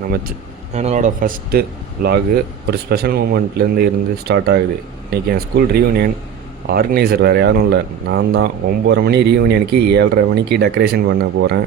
நம்ம சேனலோட first vlog ஒரு ஸ்பெஷல் மூமெண்ட்லேருந்து ஸ்டார்ட் ஆகுது. இன்றைக்கி என் ஸ்கூல் ரீயூனியன். ஆர்கனைசர் வேறு யாரும் இல்லை, நான் தான். 9:30 மணி ரீயூனியனுக்கு 7:30 மணிக்கு டெக்கரேஷன் பண்ண போகிறேன்.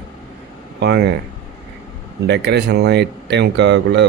வாங்க, டெக்கரேஷன்லாம் 8:45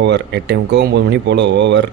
ஓவர். 8:39 மணி போல் ஓவர்.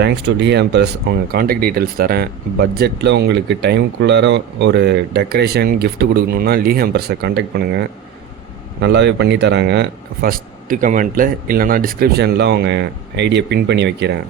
Thanks to Embrace. அவங்க காண்டாக்ட் டீட்டெயில்ஸ் தரேன். பட்ஜெட்டில் உங்களுக்கு டைமுக்குள்ளார ஒரு டெக்கரேஷன் கிஃப்ட் கொடுக்கணுன்னா எம்பரஸை காண்டாக்ட் பண்ணுங்கள், நல்லாவே பண்ணி தராங்க. ஃபஸ்ட்டு கமெண்ட்டில் இல்லைனா டிஸ்கிரிப்ஷனில் அவங்க ஐடியை பின் பண்ணி வைக்கிறேன்.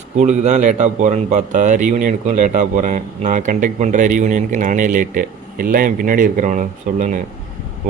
ஸ்கூலுக்கு தான் லேட்டாக போகிறேன்னு பார்த்தா ரீயூனியனுக்கும் லேட்டாக போகிறேன். நான் கண்டக்ட் பண்ணுற ரீயூனியனுக்கு நானே லேட்டு. எல்லாம் என் பின்னாடி இருக்கிறவன சொல்லுன்னு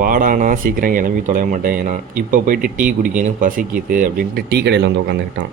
வாடானா சீக்கிரம் கிளம்பி தொலைய மாட்டேன். ஏன்னா இப்போ போயிட்டு டீ குடிக்கணும், பசிக்குது அப்படின்ட்டு டீ கடையில் வந்து உட்காந்துக்கிட்டான்.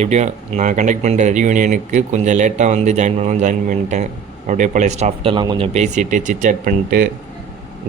எப்படியோ நான் கண்டக்ட் பண்ணுற ரீயூனியனுக்கு கொஞ்சம் லேட்டாக வந்து ஜாயின் பண்ணிட்டேன். அப்படியே பழைய ஸ்டாஃப்டெல்லாம் கொஞ்சம் பேசிவிட்டு சிட்சாட் பண்ணிட்டு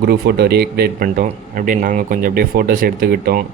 குரூப் ஃபோட்டோ ரீக்ரியேட் பண்ணிட்டோம். அப்படியே நாங்கள் கொஞ்சம் அப்படியே ஃபோட்டோஸ் எடுத்துக்கிட்டோம்.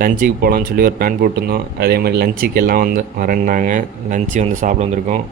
லஞ்சுக்கு போகலான்னு சொல்லி ஒரு பிளான் போட்டிருந்தோம். அதே மாதிரி லஞ்சுக்கு எல்லாம் வந்து வரேன்னாங்க. லஞ்சு வந்து சாப்பிட வந்திருக்கோம்.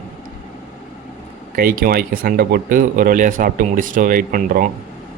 கைக்கும் வாய்க்கும் சண்டை போட்டு ஒரு வழியாக சாப்பிட்டு முடிச்சுட்டு வெயிட் பண்ணுறோம்.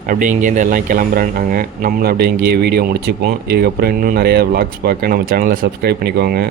அப்படியே இங்கேருந்து எல்லாம் கிளம்புறேன்னாங்க. நம்மளும் அப்படியே இங்கேயே வீடியோ முடிச்சுப்போம். இதுக்கப்புறம் இன்னும் நிறையா விளாக்ஸ் பார்க்க நம்ம சேனலை சப்ஸ்கிரைப் பண்ணிக்கோங்க.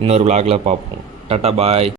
இன்னொரு விளாகில் பார்ப்போம். டாட்டா பாய்.